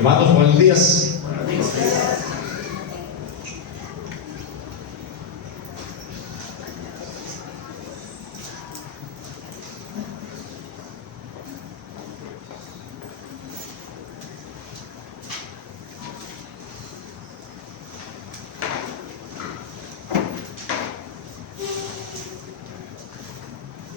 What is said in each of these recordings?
Hermanos, buenos días. Buenos días.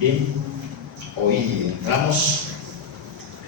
Bien, hoy entramos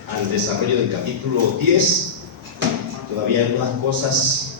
al desarrollo del capítulo 10. Todavía hay algunas cosas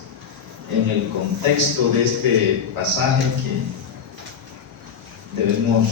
en el contexto de este pasaje que debemos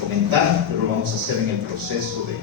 comentar, pero lo vamos a hacer en el proceso de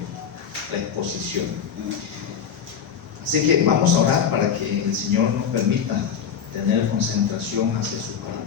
la exposición. Así que vamos a orar para que el Señor nos permita tener concentración hacia su palabra.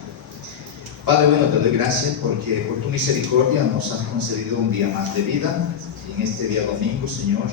Padre bueno, te doy gracias porque por tu misericordia nos has concedido un día más de vida. Y en este día domingo, Señor,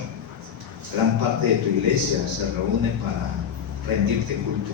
gran parte de tu iglesia se reúne para rendirte culto.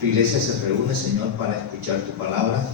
Tu iglesia se reúne, Señor, para escuchar tu palabra,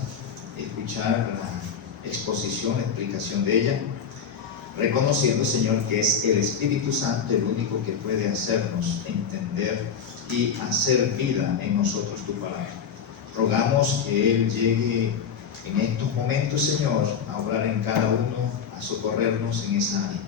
escuchar la exposición, la explicación de ella, reconociendo, Señor, que es el Espíritu Santo el único que puede hacernos entender y hacer vida en nosotros tu palabra. Rogamos que Él llegue en estos momentos, Señor, a obrar en cada uno, a socorrernos en esa área.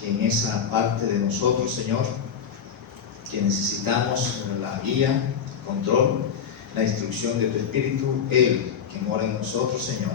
Que en esa parte de nosotros, Señor, que necesitamos la guía, control, la instrucción de tu Espíritu, Él que mora en nosotros, Señor,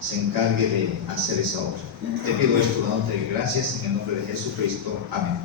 se encargue de hacer esa obra. Te pido esto dándote gracias en el nombre de Jesucristo. Amén.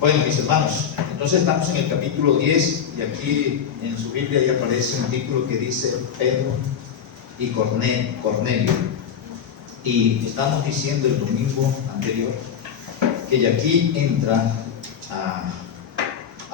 Bueno, mis hermanos, entonces estamos en el capítulo 10 y aquí en su Biblia ya aparece un título que dice Pedro y Cornelio. Y estamos diciendo el domingo anterior que ya aquí entra a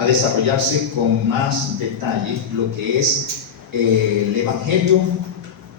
desarrollarse con más detalle lo que es el Evangelio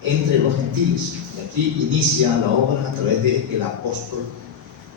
entre los gentiles. Y aquí inicia la obra a través del apóstol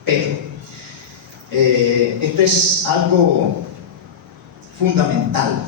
Pedro. Esto es algo fundamental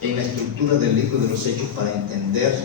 en la estructura del libro de los Hechos para entender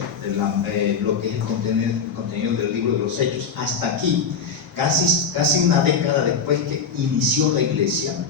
lo que es el contenido del libro de los Hechos. Hasta aquí, casi una década después que inició la iglesia,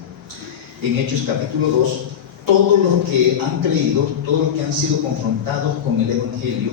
en Hechos capítulo 2, todos los que han creído, todos los que han sido confrontados con el Evangelio,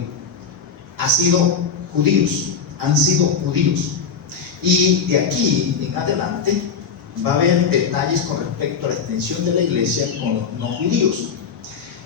han sido judíos. Y de aquí en adelante va a haber detalles con respecto a la extensión de la iglesia con los no judíos.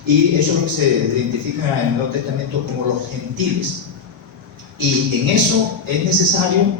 Y eso es lo que se identifica en el Nuevo Testamento como los gentiles. Y en eso es necesario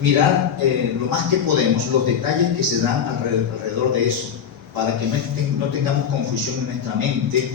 mirar lo más que podemos los detalles que se dan alrededor de eso, para que no tengamos confusión en nuestra mente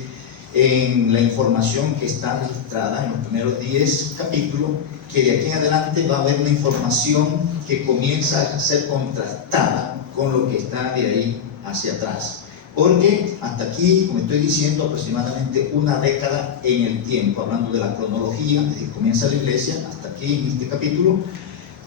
en la información que está registrada en los primeros 10 capítulos, que de aquí en adelante va a haber una información que comienza a ser contrastada con lo que está de ahí hacia atrás. Porque hasta aquí, como estoy diciendo, aproximadamente una década en el tiempo, hablando de la cronología, desde que comienza la iglesia hasta aquí en este capítulo,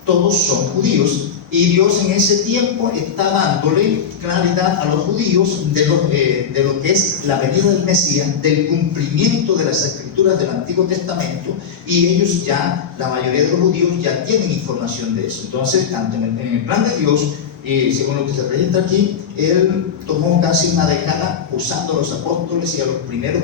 todos son judíos, y Dios en ese tiempo está dándole claridad a los judíos de lo que es la venida del Mesías, del cumplimiento de las escrituras del Antiguo Testamento, y ellos ya, la mayoría de los judíos ya tienen información de eso. Entonces, tanto en el plan de Dios, y según lo que se registra aquí, Él tomó casi una década usando a los apóstoles y a los primeros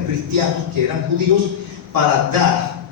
cristianos que eran judíos para dar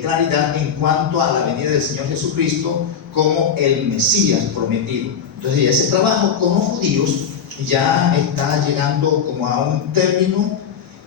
claridad en cuanto a la venida del Señor Jesucristo como el Mesías prometido. Entonces, ese trabajo con los judíos ya está llegando como a un término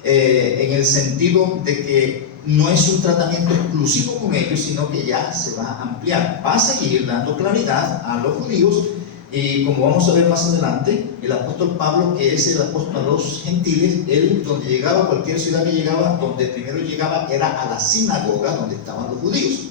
en el sentido de que no es un tratamiento exclusivo con ellos, sino que ya se va a ampliar. Va a seguir dando claridad a los judíos. Y como vamos a ver más adelante, el apóstol Pablo, que es el apóstol a los gentiles, él donde llegaba, cualquier ciudad que llegaba, donde primero llegaba era a la sinagoga donde estaban los judíos.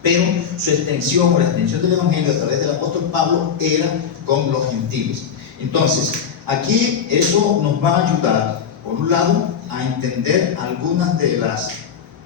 Pero su extensión, o la extensión del Evangelio a través del apóstol Pablo, era con los gentiles. Entonces, aquí eso nos va a ayudar, por un lado, a entender algunas de las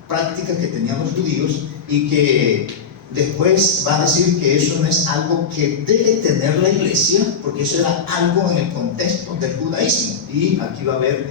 prácticas que tenían los judíos y que después va a decir que eso no es algo que debe tener la iglesia, porque eso era algo en el contexto del judaísmo. Y aquí va a haber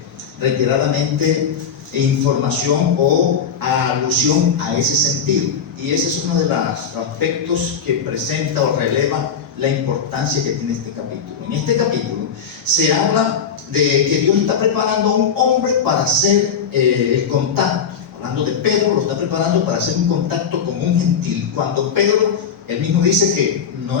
reiteradamente información o alusión a ese sentido. y ese es uno de los aspectos que presenta o releva la importancia que tiene este capítulo. En este capítulo se habla de que Dios está preparando a un hombre para hacer el contacto. Hablando de Pedro, lo está preparando para hacer un contacto con un gentil. Cuando Pedro, él mismo dice que no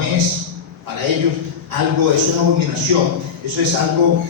es para ellos algo, eso es una abominación, eso es algo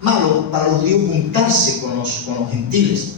malo para los judíos juntarse con los gentiles.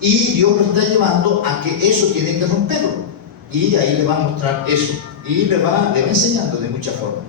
Y Dios lo está llevando a que eso tiene que romperlo. Y ahí le va a mostrar eso. Y le va enseñando de muchas formas.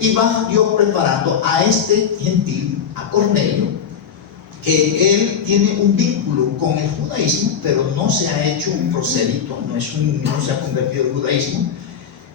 Y va Dios preparando a este gentil, a Cornelio, que él tiene un vínculo con el judaísmo, pero no se ha hecho un prosélito, no se ha convertido al judaísmo.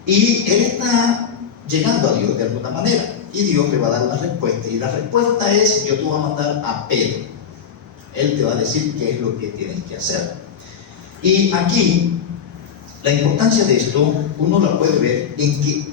Y él está llegando a Dios de alguna manera. Y Dios le va a dar una respuesta. Y la respuesta es: yo te voy a mandar a Pedro. Él te va a decir qué es lo que tienes que hacer. Y aquí, la importancia de esto, uno la puede ver en que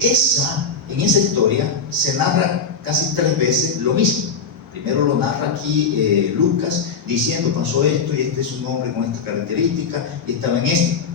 en esa historia se narra casi 3 veces lo mismo. Primero lo narra aquí Lucas, diciendo: pasó esto, y este es un hombre con esta característica, y estaba en esto.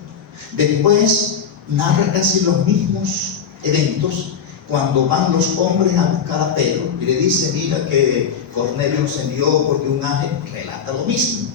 Después narra casi los mismos eventos cuando van los hombres a buscar a Pedro y le dice: mira que Cornelio nos envió porque un ángel. Relata lo mismo.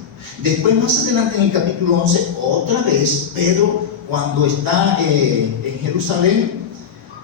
Después, más adelante en el capítulo 11, otra vez Pedro, cuando está en Jerusalén,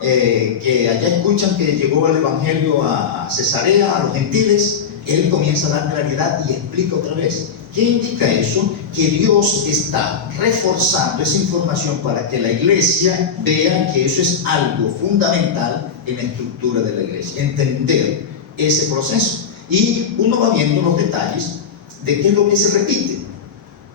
que allá escuchan que llegó el evangelio a Cesarea, a los gentiles, él comienza a dar claridad y explica otra vez. ¿Qué indica eso? Que Dios está reforzando esa información para que la iglesia vea que eso es algo fundamental en la estructura de la iglesia, entender ese proceso. Y uno va viendo los detalles de qué es lo que se repite.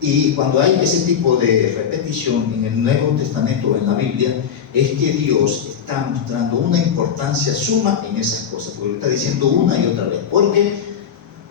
Y cuando hay ese tipo de repetición en el Nuevo Testamento o en la Biblia, es que Dios está mostrando una importancia suma en esas cosas, porque lo está diciendo una y otra vez. Porque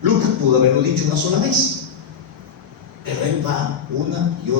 Lucas pudo haberlo dicho una sola vez, pero él va una y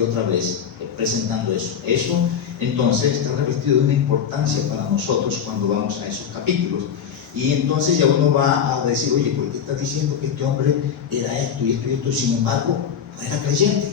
otra vez presentando eso. Eso entonces está revestido de una importancia para nosotros cuando vamos a esos capítulos. Y entonces ya uno va a decir: oye, ¿por qué estás diciendo que este hombre era esto y esto y esto? Sin embargo, no era creyente.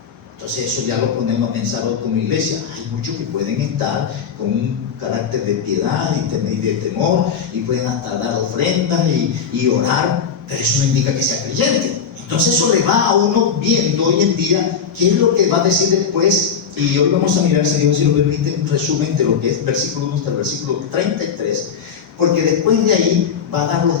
Entonces eso ya lo ponemos a pensar hoy como iglesia. Hay muchos que pueden estar con un carácter de piedad y de temor, y pueden hasta dar ofrendas y orar, pero eso no indica que sea creyente. Entonces eso le va a uno viendo hoy en día qué es lo que va a decir después. Y hoy vamos a mirar, si Dios lo permite, un resumen de lo que es versículo 1 hasta el versículo 33, porque después de ahí va a dar los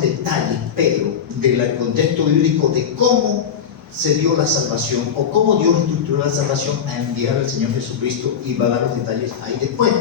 detalles Pedro del contexto bíblico de cómo se dio la salvación, o cómo Dios estructuró la salvación a enviar al Señor Jesucristo, y va a dar los detalles ahí después.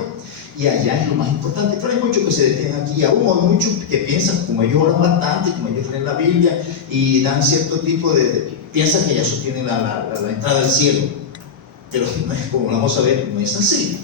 Y allá es lo más importante. Pero hay muchos que se detienen aquí, aún hay muchos que piensan, como ellos oran bastante, como ellos leen la Biblia y dan cierto tipo piensan que ya sostienen la entrada al cielo, pero como vamos a ver, no es así.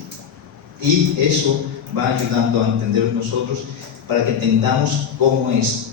Y eso va ayudando a entender nosotros, para que entendamos cómo es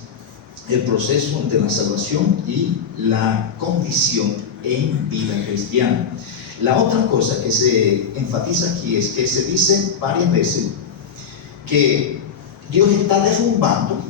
el proceso de la salvación y la condición en vida cristiana. La otra cosa que se enfatiza aquí es que se dice varias veces que Dios está derrumbando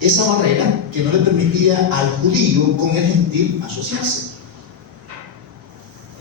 esa barrera que no le permitía al judío con el gentil asociarse.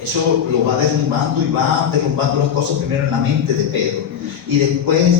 Eso lo va derrumbando, y va derrumbando las cosas primero en la mente de Pedro, y después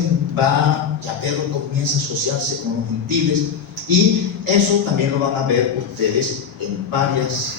ya Pedro comienza a asociarse con los gentiles, y eso también lo van a ver ustedes en varios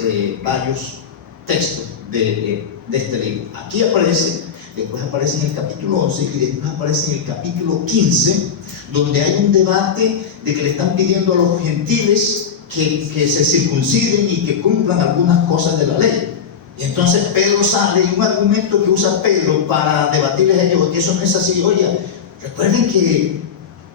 textos de este libro. Aquí aparece, después aparece en el capítulo 11 y después aparece en el capítulo 15, donde hay un debate de que le están pidiendo a los gentiles que se circunciden y que cumplan algunas cosas de la ley. Y entonces Pedro sale, y un argumento que usa Pedro para debatirles a ellos que eso no es así: oye, recuerden que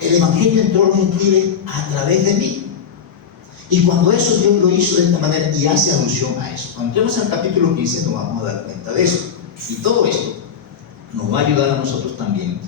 el evangelio entró a los gentiles a través de mí. Y cuando eso Dios lo hizo de esta manera, y hace alusión a eso. Cuando entremos en el capítulo 15 nos vamos a dar cuenta de eso. Y todo esto nos va a ayudar a nosotros también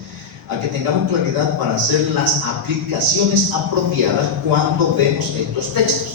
a que tengamos claridad para hacer las aplicaciones apropiadas cuando vemos estos textos.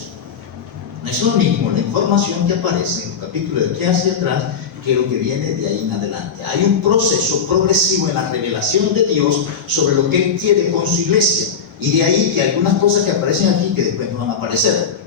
No es lo mismo la información que aparece en el capítulo de aquí hacia atrás que lo que viene de ahí en adelante. Hay un proceso progresivo en la revelación de Dios sobre lo que Él quiere con su iglesia, y de ahí que algunas cosas que aparecen aquí que después no van a aparecer.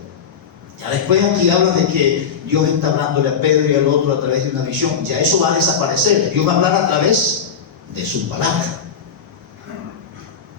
Ya después aquí habla de que Dios está hablándole a Pedro y al otro a través de una visión. Ya eso va a desaparecer. Dios va a hablar a través de su palabra.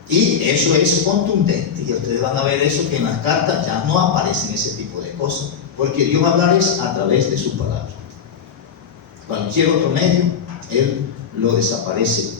Y eso es contundente. Y ustedes van a ver eso, que en las cartas ya no aparecen ese tipo de cosas. Porque Dios va a hablar es a través de su palabra. Cualquier otro medio, Él lo desaparece,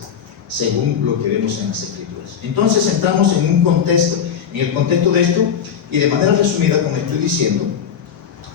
según lo que vemos en las Escrituras. Entonces entramos en un contexto, en el contexto de esto, y de manera resumida, como estoy diciendo,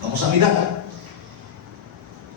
vamos a mirar.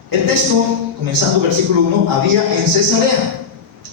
El texto, comenzando versículo 1, había en Cesarea.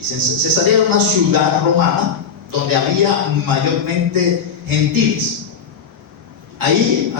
Y Cesarea era una ciudad romana donde había mayormente gentiles. Ahí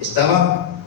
estaba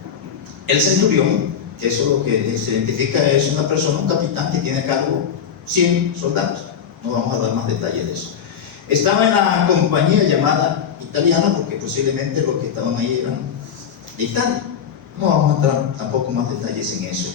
el centurión, que eso lo que se identifica es una persona, un capitán que tiene a cargo 100 soldados. No vamos a dar más detalles de eso. Estaba en la compañía llamada italiana, porque posiblemente los que estaban ahí eran de Italia. No vamos a dar tampoco más detalles en eso.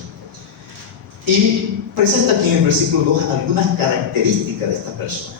Y presenta aquí en el versículo 2 algunas características de esta persona.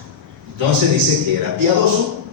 Entonces dice que era piadoso,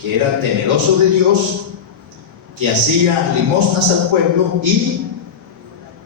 que era temeroso de Dios, que hacía limosnas al pueblo y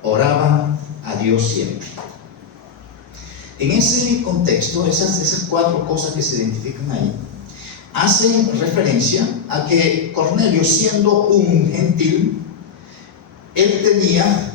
oraba a Dios siempre. En ese contexto, esas cuatro cosas que se identifican ahí, hacen referencia a que Cornelio, siendo un gentil, él tenía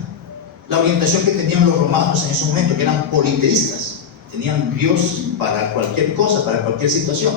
la orientación que tenían los romanos en ese momento, que eran politeístas, tenían Dios para cualquier cosa, para cualquier situación.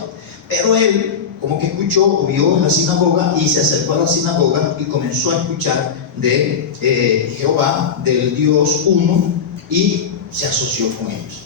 Pero él, como que escuchó o vio en la sinagoga y se acercó a la sinagoga y comenzó a escuchar de Jehová, del Dios uno, y se asoció con ellos.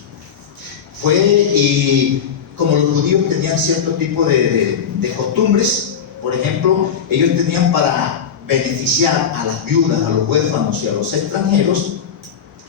Y como los judíos tenían cierto tipo de costumbres, por ejemplo, ellos tenían para beneficiar a las viudas, a los huérfanos y a los extranjeros,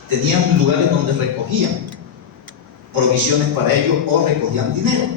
tenían lugares donde recogían provisiones para ellos o recogían dinero.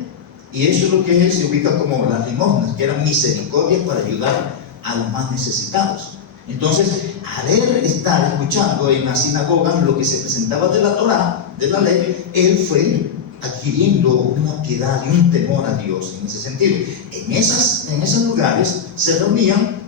Y eso es lo que se ubica como las limosnas, que eran misericordias para ayudar a los más necesitados. Entonces, al él estar escuchando en la sinagoga lo que se presentaba de la Torá, de la ley, él fue adquiriendo una piedad y un temor a Dios en ese sentido. En esos lugares se reunían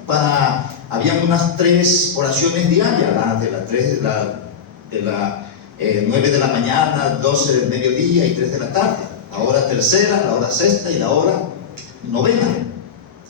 habían unas 3 oraciones diarias, de las 9 de la mañana, 12 del mediodía y 3 de la tarde. La hora tercera, la hora sexta y la hora novena.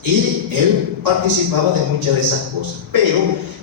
Y él participaba de muchas de esas cosas. Pero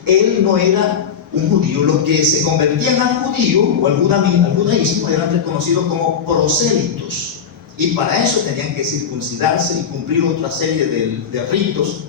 él no era un judío. Los que se convertían al judío o al judaísmo eran reconocidos como prosélitos. Y para eso tenían que circuncidarse y cumplir otra serie de ritos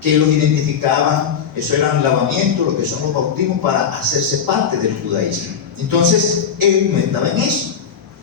que los identificaban. Eso eran lavamientos, lo que son los bautismos, para hacerse parte del judaísmo. Entonces él no estaba en eso.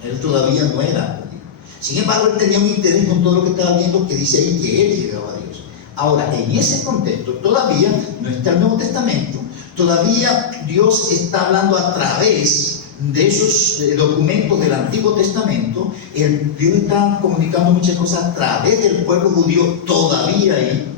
Él todavía no era judío. Sin embargo, él tenía un interés con todo lo que estaba viendo, que dice ahí que él llegaba a Dios. Ahora, en ese contexto, todavía no está el Nuevo Testamento, todavía Dios está hablando a través de esos documentos del Antiguo Testamento. Dios está comunicando muchas cosas a través del pueblo judío todavía ahí.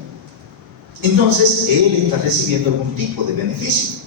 Entonces, él está recibiendo algún tipo de beneficio.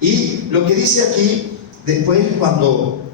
Y lo que dice aquí, después, cuando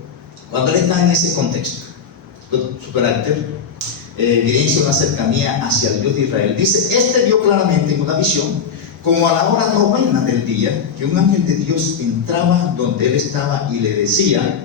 él está en ese contexto, su carácter evidencia una cercanía hacia el Dios de Israel. Dice: este vio claramente en una visión, como a la hora novena del día, que un ángel de Dios entraba donde él estaba y le decía: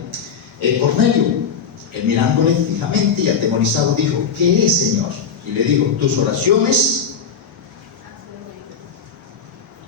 Cornelio. Él, mirándole fijamente y atemorizado, dijo: ¿qué es, Señor? Y le dijo: tus oraciones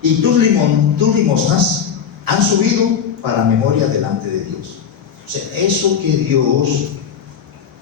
y tus limosnas han subido para memoria delante de Dios. O sea, eso que Dios,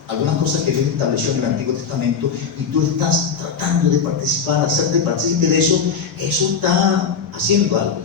algunas cosas que Dios estableció en el Antiguo Testamento, y tú estás tratando de participar, hacerte partícipe de eso, eso está haciendo algo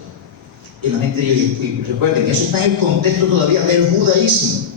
en la mente de Dios. Y recuerden, eso está en el contexto todavía del judaísmo.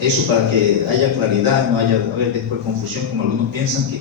Eso, para que haya claridad, no haya después confusión, como algunos piensan que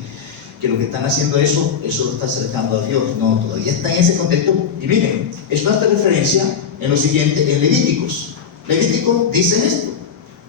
lo que están haciendo eso lo está acercando a Dios. No, todavía está en ese contexto. Y miren, esto hace referencia en lo siguiente, en Levíticos. Levítico dice esto,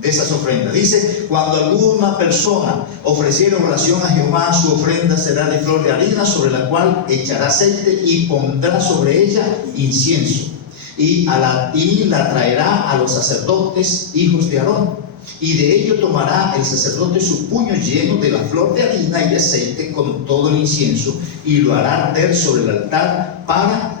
de esas ofrendas. Dice: cuando alguna persona ofreciera oración a Jehová, su ofrenda será de flor de harina, sobre la cual echará aceite y pondrá sobre ella incienso. Y la traerá a los sacerdotes, hijos de Aarón. y de ello tomará el sacerdote su puño lleno de la flor de harina y aceite con todo el incienso, y lo hará arder sobre el altar para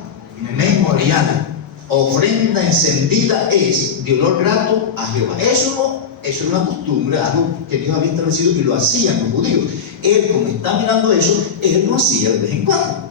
memorial. Ofrenda encendida es de olor grato a Jehová. Eso es una costumbre, algo que Dios había establecido y lo hacían los judíos. Él, como está mirando eso, él lo hacía de vez en cuando,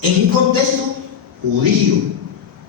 en un contexto judío,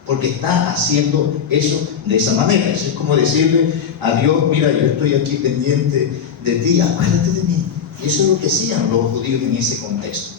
porque está haciendo eso de esa manera. Eso es como decirle a Dios: mira, yo estoy aquí pendiente de ti, acuérdate de mí. Y eso es lo que hacían los judíos en ese contexto.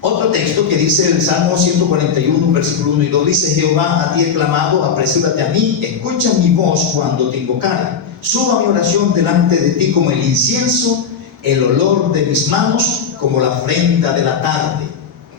Otro texto que dice el Salmo 141, versículo 1 y 2, dice: Jehová, a ti he clamado, apresúrate a mí, escucha mi voz cuando te invocare. Suba mi oración delante de ti como el incienso, el olor de mis manos como la ofrenda de la tarde.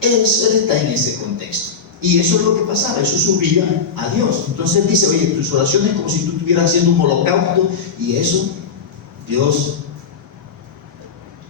Eso está en ese contexto. Y eso es lo que pasaba, eso subía a Dios. Entonces dice: oye, tus oraciones es como si tú estuvieras haciendo un holocausto, y eso Dios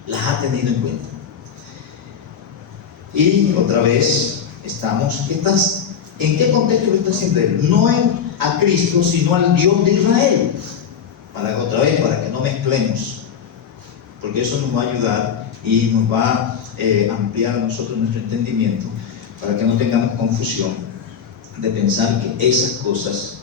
las ha tenido en cuenta. Y otra vez ¿en qué contexto lo está haciendo él? No a Cristo, sino al Dios de Israel. Otra vez, para que no mezclemos, porque eso nos va a ayudar y nos va a ampliar a nosotros nuestro entendimiento, para que no tengamos confusión de pensar que esas cosas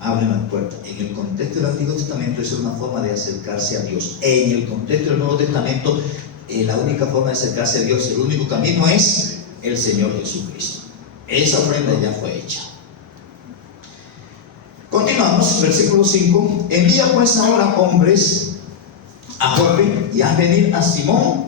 abren las puertas. En el contexto del Antiguo Testamento, esa es una forma de acercarse a Dios. En el contexto del Nuevo Testamento, la única forma de acercarse a Dios, el único camino es el Señor Jesucristo. Esa ofrenda ya fue hecha. Continuamos, versículo 5. Envía pues ahora hombres a Jope y haz venir a Simón,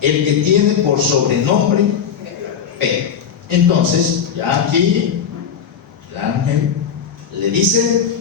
el que tiene por sobrenombre Pedro. Entonces, ya aquí el ángel le dice: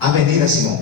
a venir a Simón.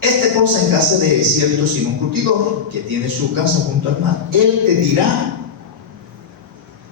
Este posa en casa de cierto Simón curtidor, que tiene su casa junto al mar. Él te dirá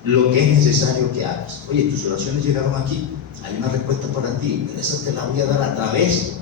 lo que es necesario que hagas. Oye, tus oraciones llegaron aquí, hay una respuesta para ti, pero esa te la voy a dar a través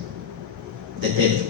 de Pedro.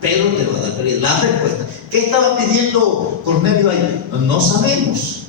Pedro te va a dar la respuesta. ¿Qué estaba pidiendo Cornelio ahí? No sabemos,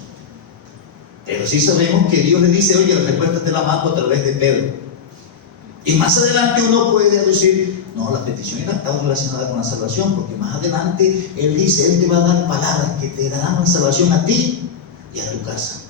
pero sí sabemos que Dios le dice: oye, la respuesta te la mando a través de Pedro. Y más adelante uno puede deducir: no, la petición estaba relacionada con la salvación, porque más adelante Él dice: Él te va a dar palabras que te darán la salvación a ti y a tu casa.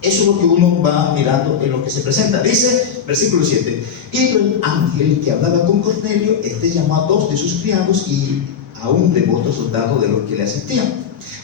Eso es lo que uno va mirando en lo que se presenta. Dice, versículo 7: y el ángel que hablaba con Cornelio, llamó a 2 de sus criados y a un devoto soldado de los que le asistían,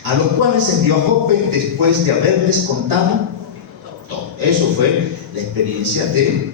a los cuales envió a Jope después de haberles contado todo. Eso fue la experiencia de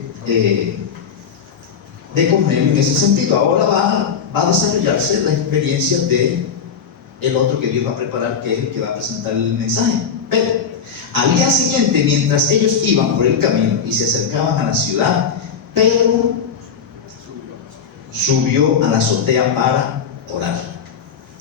Cornelio en ese sentido. Ahora va a desarrollarse la experiencia de el otro que Dios va a preparar, que es el que va a presentar el mensaje, Pedro. Al día siguiente, mientras ellos iban por el camino y se acercaban a la ciudad, Pedro subió a la azotea para orar.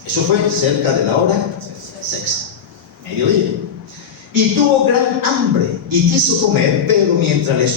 Eso fue cerca de la hora sexta, mediodía. Y tuvo gran hambre y quiso comer, pero mientras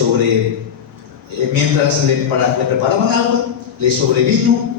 le preparaban algo, le sobrevino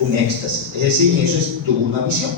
un éxtasis. Es decir, en eso tuvo una visión.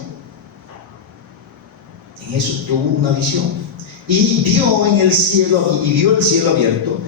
En eso tuvo una visión. Y vio el cielo abierto,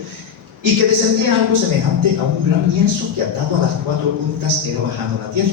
y que descendía algo semejante a un gran lienzo que, atado a las 4 puntas, era bajado a la tierra,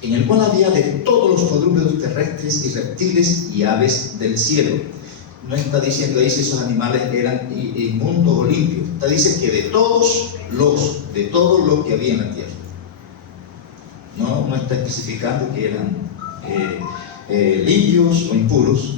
en el cual había de todos los cuadrúpedos terrestres y reptiles y aves del cielo. No está diciendo ahí si esos animales eran inmundos o limpios. Está diciendo que de todos los que había en la tierra. No está especificando que eran limpios o impuros.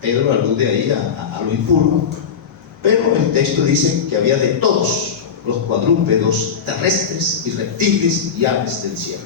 Pedro alude ahí a lo impuro, pero el texto dice que había de todos los cuadrúpedos terrestres y reptiles y aves del cielo.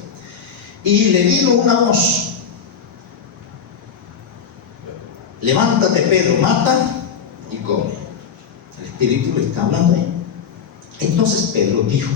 Y le vino una voz: levántate, Pedro, mata y come. El Espíritu le está hablando ahí. Entonces Pedro dijo: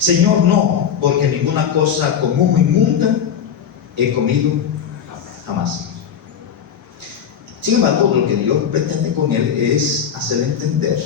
Señor, no, porque ninguna cosa común o inmunda he comido jamás. Sin embargo, lo que Dios pretende con él es hacerle entender,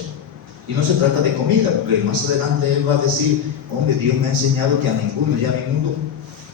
y no se trata de comida, porque más adelante él va a decir: hombre, Dios me ha enseñado que a ninguno llame inmundo,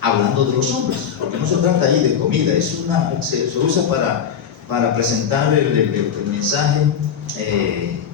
hablando de los hombres, porque no se trata ahí de comida, se usa para presentar el mensaje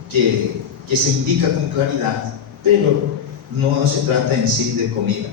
que que se indica con claridad, pero no se trata en sí de comida.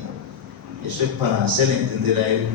Eso es para hacerle entender a él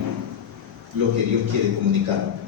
lo que Dios quiere comunicar.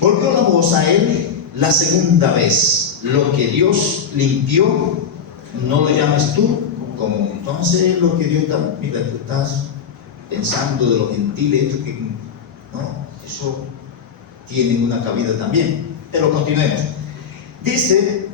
Volvió la voz a él la segunda vez: lo que Dios limpió, no lo llames tú común. Entonces lo que Dios está, mira, tú estás pensando de los gentiles, esto que no, eso tiene una cabida también. Pero continuemos. Dice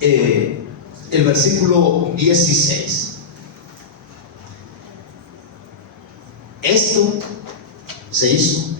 el versículo 16: esto se hizo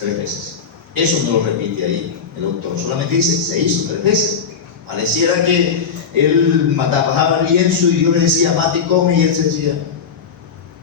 3 veces. Eso no lo repite ahí el autor, solamente dice se hizo 3 veces. Pareciera que él bajaba el lienzo y Dios le decía mate y come, y él se decía,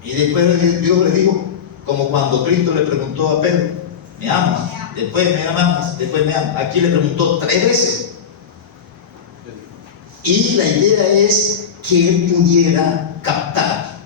y después Dios le dijo, como cuando Cristo le preguntó a Pedro, ¿me amas? Después me amas, después me amas. Aquí le preguntó 3 veces. Y la idea es que él pudiera captar.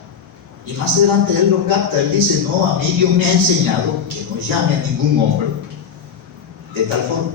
Y más adelante él lo capta, él dice, no, a mí Dios me ha enseñado que no llame a ningún hombre de tal forma.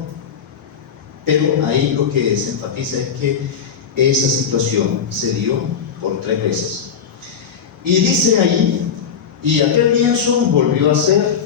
Pero ahí lo que se enfatiza es que esa situación se dio por 3 veces. Y dice ahí, y aquel lienzo volvió a ser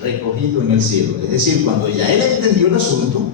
recogido en el cielo. Es decir, cuando ya él entendió el asunto,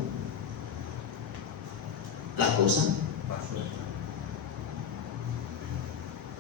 la cosa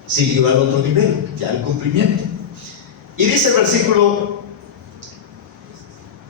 siguió al otro nivel, ya el cumplimiento. Y dice el versículo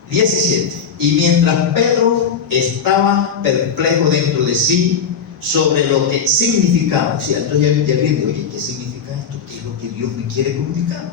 17: y mientras Pedro estaba perplejo dentro de sí sobre lo que significaba, ¿cierto? Ya viene, oye, ¿qué significa esto? ¿Qué es lo que Dios me quiere comunicar?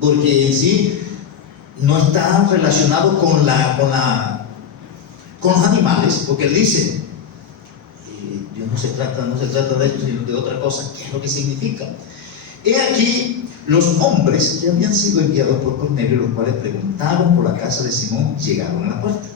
Porque en sí no está relacionado con los animales, porque él dice, Dios no se trata de esto, sino de otra cosa. ¿Qué es lo que significa? He aquí los hombres que habían sido enviados por Cornelio, los cuales preguntaron por la casa de Simón, llegaron a la puerta.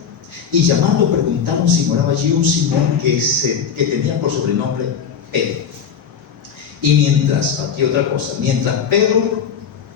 Y llamando preguntaron si moraba allí un Simón que tenía por sobrenombre Pedro. Y mientras, aquí otra cosa, mientras Pedro,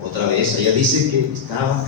otra vez, allá dice que estaba,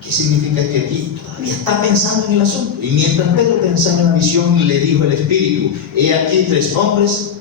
¿qué significa que aquí todavía está pensando en el asunto? Y mientras Pedro pensaba en la visión, le dijo el Espíritu, he aquí 3 hombres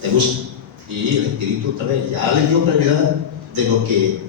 te buscan. Y el Espíritu otra vez ya le dio claridad de lo que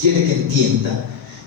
quiere que entienda,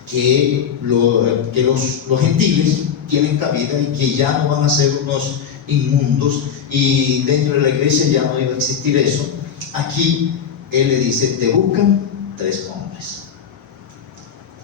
que los gentiles tienen cabida y que ya no van a ser unos inmundos, y dentro de la iglesia ya no iba a existir eso. Aquí él le dice, te buscan 3 hombres.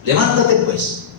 Levántate pues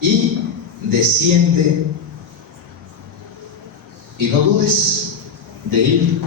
y desciende, y no dudes de ir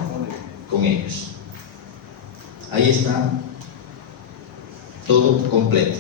con ellos. Ahí está todo completo.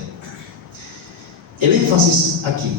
El énfasis aquí: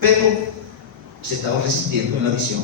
Pedro se estaba resistiendo en la visión,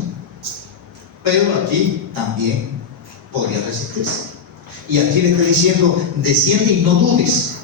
pero aquí también podía resistirse. Y aquí le está diciendo, desciende y no dudes.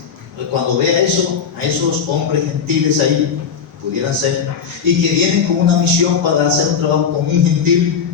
Cuando vea eso, a esos hombres gentiles ahí, pudieran ser, y que vienen con una misión para hacer un trabajo con un gentil,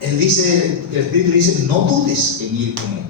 él dice, el Espíritu le dice, no dudes en ir con él.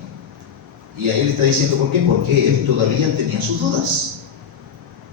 Y ahí le está diciendo, ¿por qué? Porque él todavía tenía sus dudas,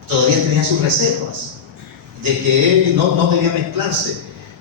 todavía tenía sus reservas, de que él no debía mezclarse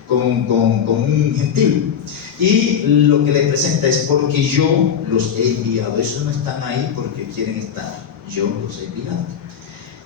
con un gentil. Y lo que le presenta es, porque yo los he enviado. Esos no están ahí porque quieren estar, yo los he enviado.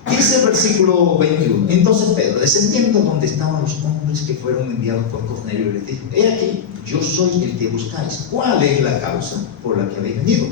Dice el versículo 21, entonces Pedro, descendiendo donde estaban los hombres que fueron enviados por Cornelio, les dijo, he aquí, yo soy el que buscáis. ¿Cuál es la causa por la que habéis venido?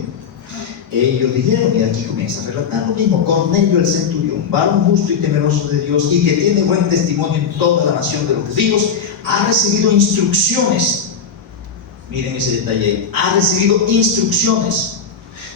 Ellos dijeron, y aquí comienza a relatar lo mismo, Cornelio el centurión, varón justo y temeroso de Dios, y que tiene buen testimonio en toda la nación de los judíos, ha recibido instrucciones. Miren ese detalle, ha recibido instrucciones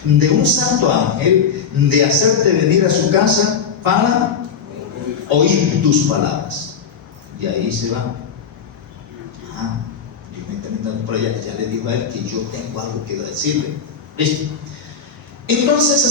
de un santo ángel de hacerte venir a su casa para oír tus palabras. Y ahí se va. Dios me está invitando por allá. Ya le digo a él que yo tengo algo que decirle. ¿Listo? Entonces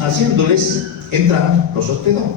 haciéndoles entrar, los hospedó.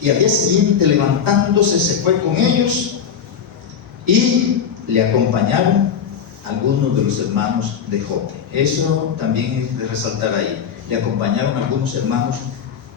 Y al día siguiente, levantándose, se fue con ellos, y le acompañaron algunos de los hermanos de Jope. Eso también es de resaltar ahí. Le acompañaron algunos hermanos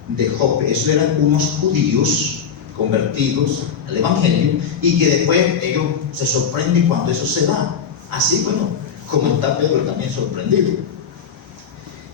de Jope. Esos eran unos judíos convertidos al Evangelio, y que después ellos se sorprenden cuando eso se da. Así, bueno, como está Pedro también sorprendido.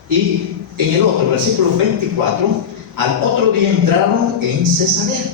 Y en el otro, versículo 24, al otro día entraron en Cesarea,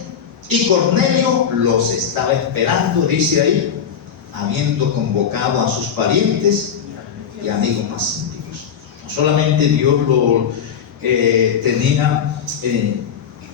y Cornelio los estaba esperando, dice ahí, habiendo convocado a sus parientes y amigos más íntimos. No solamente Dios lo tenía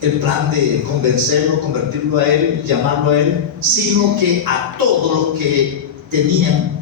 el plan de convencerlo, convertirlo a él, llamarlo a él, sino que a todos los que tenían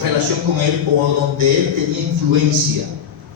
relación con él o donde él tenía influencia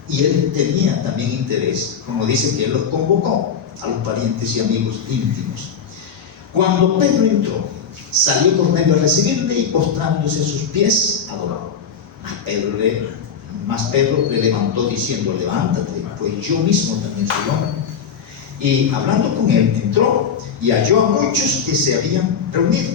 y él tenía también interés, como dice que él los convocó, a los parientes y amigos íntimos. Cuando Pedro entró, salió Cornelio a recibirle y postrándose a sus pies adoró. Mas Pedro le levantó diciendo: levántate, pues yo mismo también soy hombre. Y hablando con él, entró y halló a muchos que se habían reunido.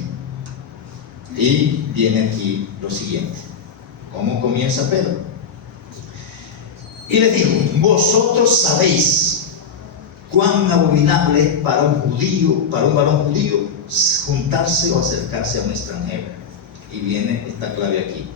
Y viene aquí lo siguiente. ¿Cómo comienza Pedro? Y le dijo: vosotros sabéis cuán abominable es para un varón judío, juntarse o acercarse a un extranjero. Y viene esta clave aquí.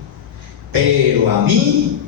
Pero a mí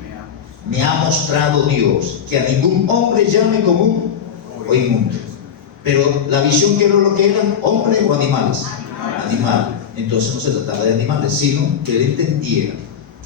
me ha mostrado Dios que a ningún hombre llame común o inmundo. Pero la visión, que era lo que eran, hombres o animales. Animales. Entonces no se trataba de animales, sino que él entendiera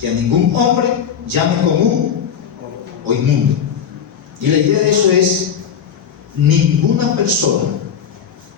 que a ningún hombre llame común o inmundo. Y la idea de eso es: ninguna persona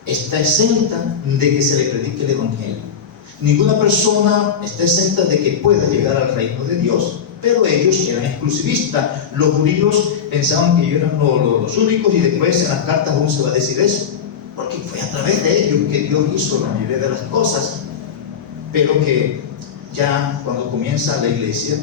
está exenta de que se le predique el Evangelio. Ninguna persona está exenta de que pueda llegar al reino de Dios. Pero ellos eran exclusivistas. Los judíos pensaban que ellos eran los únicos, y después en las cartas aún se va a decir eso, porque fue a través de ellos que Dios hizo la mayoría de las cosas. Pero que ya cuando comienza la iglesia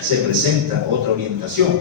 se presenta otra orientación.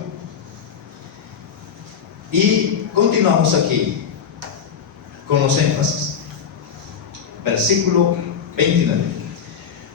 Y continuamos aquí con los énfasis. Versículo 29.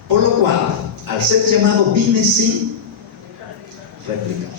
Por lo cual, al ser llamado, vine sin replicar.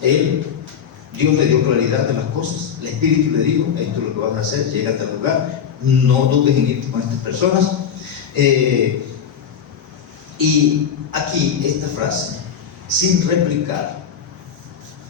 Dios le dio claridad de las cosas. El Espíritu le dijo: esto es lo que vas a hacer, llégate al lugar, no dudes en irte con estas personas. Y aquí esta frase, sin replicar,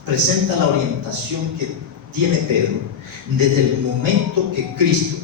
presenta la orientación que tiene Pedro desde el momento que Cristo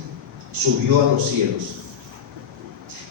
subió a los cielos.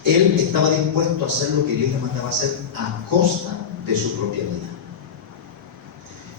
Él estaba dispuesto a hacer lo que Dios le mandaba hacer a costa de su propia vida.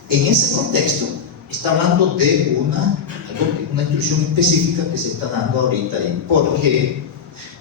En ese contexto está hablando de una instrucción específica que se está dando ahorita ahí. ¿Por qué?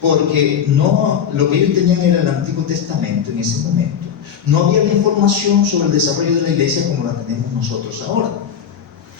Porque no, lo que ellos tenían era el Antiguo Testamento en ese momento. No había la información sobre el desarrollo de la iglesia como la tenemos nosotros ahora.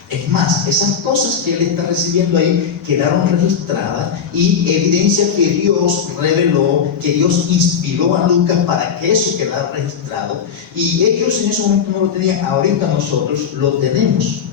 Es más, esas cosas que él está recibiendo ahí quedaron registradas, y evidencia que Dios reveló, que Dios inspiró a Lucas para que eso quedara registrado. Y ellos en ese momento no lo tenían. Ahorita nosotros lo tenemos.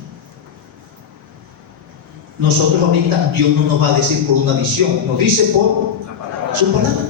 Nosotros ahorita, Dios no nos va a decir por una visión, nos dice por su palabra.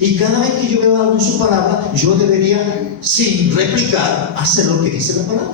Y cada vez que yo veo algo en su palabra, yo debería, sin replicar, hacer lo que dice la palabra.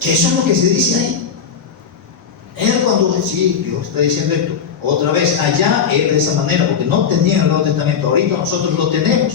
Que eso es lo que se dice ahí. Él cuando sí, Dios está diciendo esto, otra vez, allá era de esa manera, porque no tenían el Nuevo Testamento. Ahorita nosotros lo tenemos.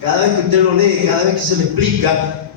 Cada vez que usted lo lee, cada vez que se le explica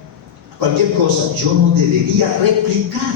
cualquier cosa, yo no debería replicar.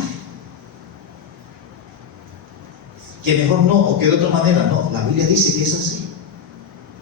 Que mejor no, o que de otra manera no. La Biblia dice que es así.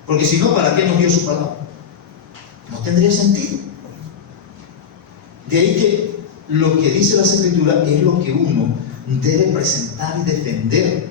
Porque si no, ¿para qué nos dio su palabra? No tendría sentido. De ahí que lo que dice la Escritura es lo que uno debe presentar y defender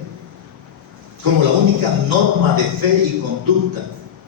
como la única norma de fe y conducta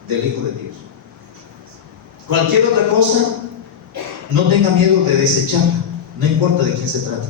del Hijo de Dios. Cualquier otra cosa, no tenga miedo de desecharla, no importa de quién se trate.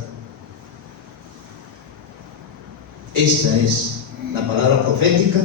Esta es la palabra profética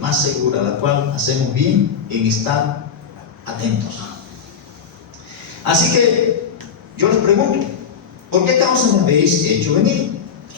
más segura, a la cual hacemos bien en estar atentos. Así que yo les pregunto: ¿por qué causa me habéis hecho venir?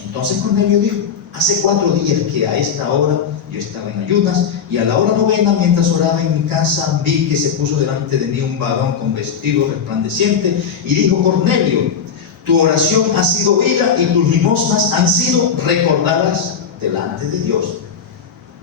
Entonces Cornelio dijo: hace 4 días que a esta hora yo estaba en ayunas, y a la hora novena, mientras oraba en mi casa, vi que se puso delante de mí un varón con vestido resplandeciente, y dijo: Cornelio. Tu oración ha sido oída y tus limosnas han sido recordadas delante de Dios.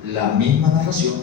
La misma narración.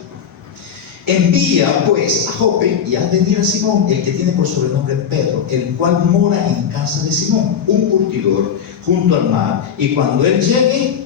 Envía pues a Jope y haz venir a Simón, el que tiene por sobrenombre Pedro, el cual mora en casa de Simón, un curtidor junto al mar, y cuando él llegue,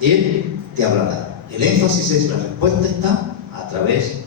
él te hablará. El énfasis es, la respuesta está a través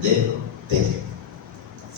de Pedro.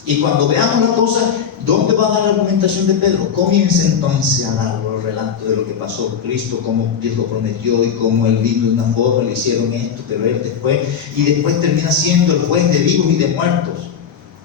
Y cuando veamos la cosa, ¿dónde va a dar la argumentación de Pedro? Comienza entonces a dar el relato de lo que pasó Cristo, cómo Dios lo prometió y cómo él vino de una forma, le hicieron esto, pero él después, y después termina siendo el juez de vivos y de muertos.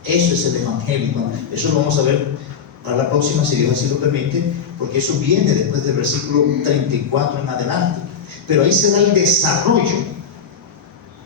Eso es el evangelio. Eso lo vamos a ver para la próxima, si Dios así lo permite, porque eso viene después del versículo 34 en adelante. Pero ahí se da el desarrollo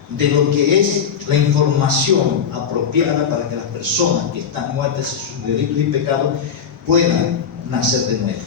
de lo que es la información apropiada para que las personas que están muertas en sus delitos y pecados puedan nacer de nuevo.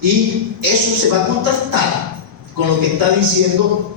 Y eso se va a contrastar con lo que está diciendo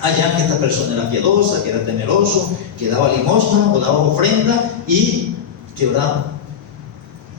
allá, que esta persona era piadosa, que era temeroso, que daba limosna o daba ofrenda y que oraba,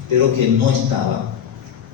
pero que no estaba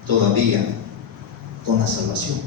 todavía con la salvación.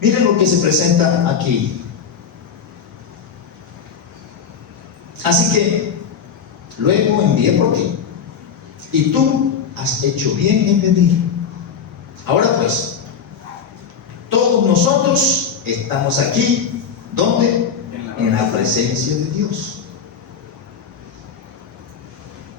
Miren lo que se presenta aquí. Así que luego envié por ti, y tú has hecho bien en venir. Ahora pues, todos nosotros estamos aquí, ¿dónde? En la presencia de Dios,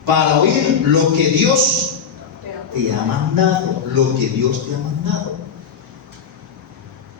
para oír lo que Dios te ha mandado, lo que Dios te ha mandado.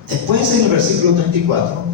Después, en el versículo 34,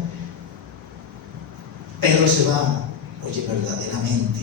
Pedro se va. Oye, verdaderamente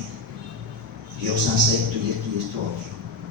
Dios hace esto y esto y esto otro,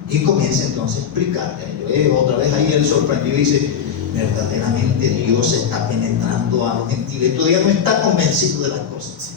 y comienza entonces a explicarle a ellos. Otra vez ahí él sorprendido y dice, verdaderamente Dios está penetrando a los gentiles, todavía no está convencido de las cosas.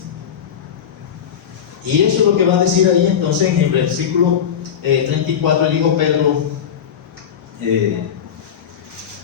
Y eso es lo que va a decir ahí entonces en el versículo 34. Dijo Pedro,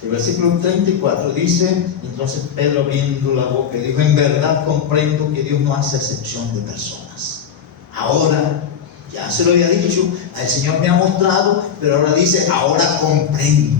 el versículo 34 dice, entonces Pedro abriendo la boca dijo, en verdad comprendo que Dios no hace acepción de personas. Ahora, ya se lo había dicho, el Señor me ha mostrado, pero ahora dice, ahora comprendo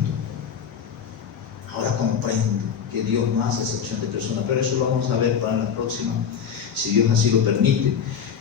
que Dios no hace acepción de personas. Pero eso lo vamos a ver para la próxima, si Dios así lo permite.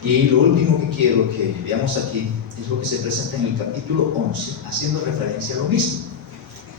Y lo último que quiero que veamos aquí es lo que se presenta en el capítulo 11, haciendo referencia a lo mismo.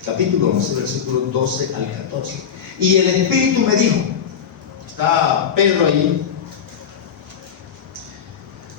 Capítulo 11, versículos 12 al 14. Y el Espíritu me dijo, está Pedro ahí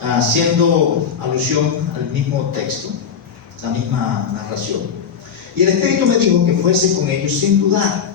haciendo alusión al mismo texto, la misma narración. Y el Espíritu me dijo que fuese con ellos sin dudar.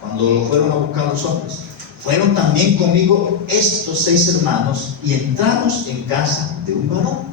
Cuando lo fueron a buscar los hombres, fueron también conmigo estos 6 hermanos, y entramos en casa de un varón,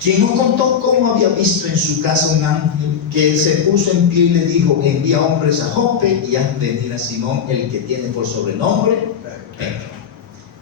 quien nos contó cómo había visto en su casa un ángel que se puso en pie y le dijo, envía hombres a Jope y haz venir a Simón, el que tiene por sobrenombre Pedro.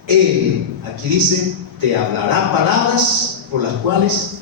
Él, aquí dice, te hablará palabras por las cuales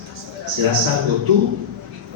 serás salvo tú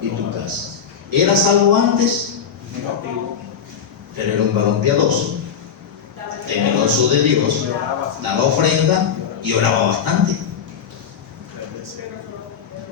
y tu casa. ¿Era salvo antes? Pero era un varón piadoso, temeroso de Dios, daba ofrenda y oraba bastante.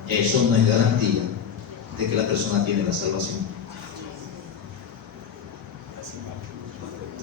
Eso no es garantía de que la persona tiene la salvación.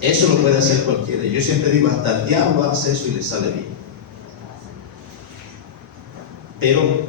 Eso lo puede hacer cualquiera. Yo siempre digo, hasta el diablo hace eso y le sale bien. Pero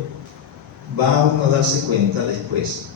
va uno a darse cuenta después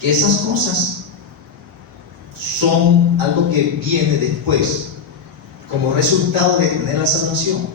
que esas cosas son algo que viene después como resultado de tener la salvación,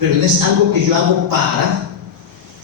pero no es algo que yo hago para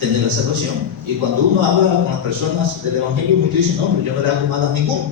tener la salvación. Y cuando uno habla con las personas del Evangelio, muchos dicen, no, pero yo no le hago mal a ninguno.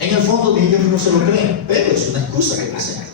En el fondo de ellos no se lo creen, pero es una excusa que presentan.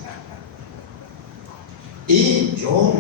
Y yo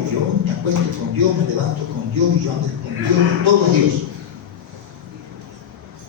me acuesto con Dios, me levanto con Dios, y yo ando con Dios, todo Dios.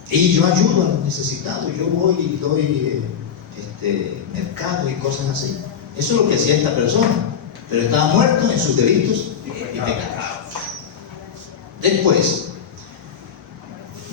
Y yo ayudo a los necesitados, yo voy y doy mercado y cosas así. Eso es lo que hacía esta persona, pero estaba muerto en sus delitos y pecados. Después,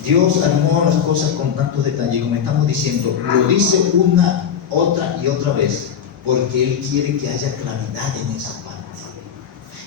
Dios armó las cosas con tantos detalles, como estamos diciendo, lo dice una, otra y otra vez, porque Él quiere que haya claridad en esa parte.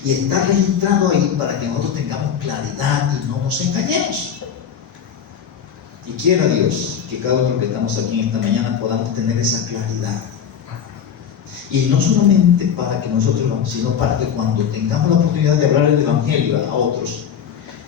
Y está registrado ahí para que nosotros tengamos claridad y no nos engañemos. Y quiera Dios que cada uno que estamos aquí en esta mañana podamos tener esa claridad. Y no solamente para que nosotros, sino para que cuando tengamos la oportunidad de hablar el Evangelio a otros,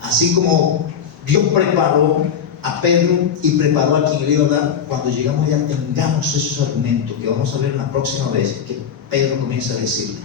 así como Dios preparó a Pedro y preparó a quien le iba a dar, cuando llegamos ya tengamos esos argumentos que vamos a ver la próxima vez, que Pedro comienza a decir: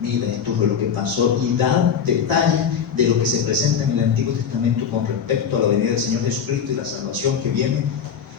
mira, esto fue lo que pasó, y da detalles de lo que se presenta en el Antiguo Testamento con respecto a la venida del Señor Jesucristo y la salvación que viene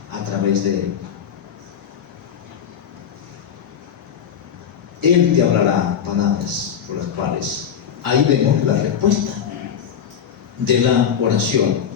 a través de Él. Él te hablará palabras por las cuales, ahí vemos la respuesta de la oración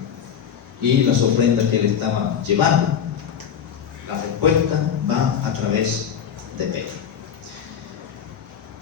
y las ofrendas que él estaba llevando. La respuesta va a través de Pedro.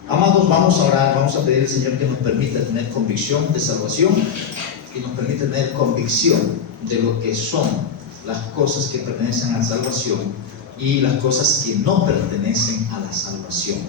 Amados, vamos a orar, vamos a pedir al Señor que nos permita tener convicción de salvación y nos permita tener convicción de lo que son las cosas que pertenecen a la salvación y las cosas que no pertenecen a la salvación,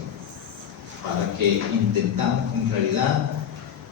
para que entendamos con claridad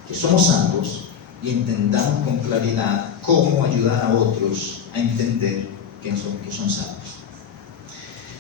que somos salvos y entendamos con claridad cómo ayudar a otros a entender que son salvos.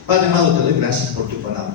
Padre amado, te doy gracias por tu palabra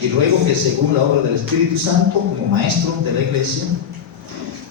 y ruego que según la obra del Espíritu Santo, como maestro de la iglesia,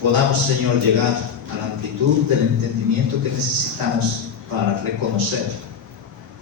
podamos, Señor, llegar a la amplitud del entendimiento que necesitamos para reconocer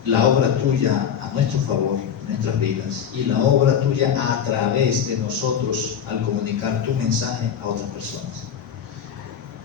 la obra tuya a nuestro favor, nuestras vidas, y la obra tuya a través de nosotros al comunicar tu mensaje a otras personas.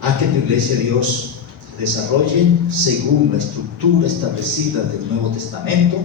Haz que tu iglesia, Dios, se desarrolle según la estructura establecida del Nuevo Testamento,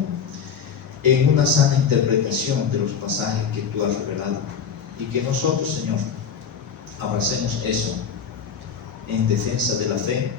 en una sana interpretación de los pasajes que tú has revelado, y que nosotros, Señor, abracemos eso en defensa de la fe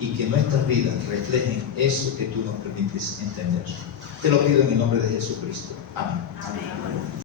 y que nuestras vidas reflejen eso que tú nos permites entender. Te lo pido en el nombre de Jesucristo. Amén. Amén.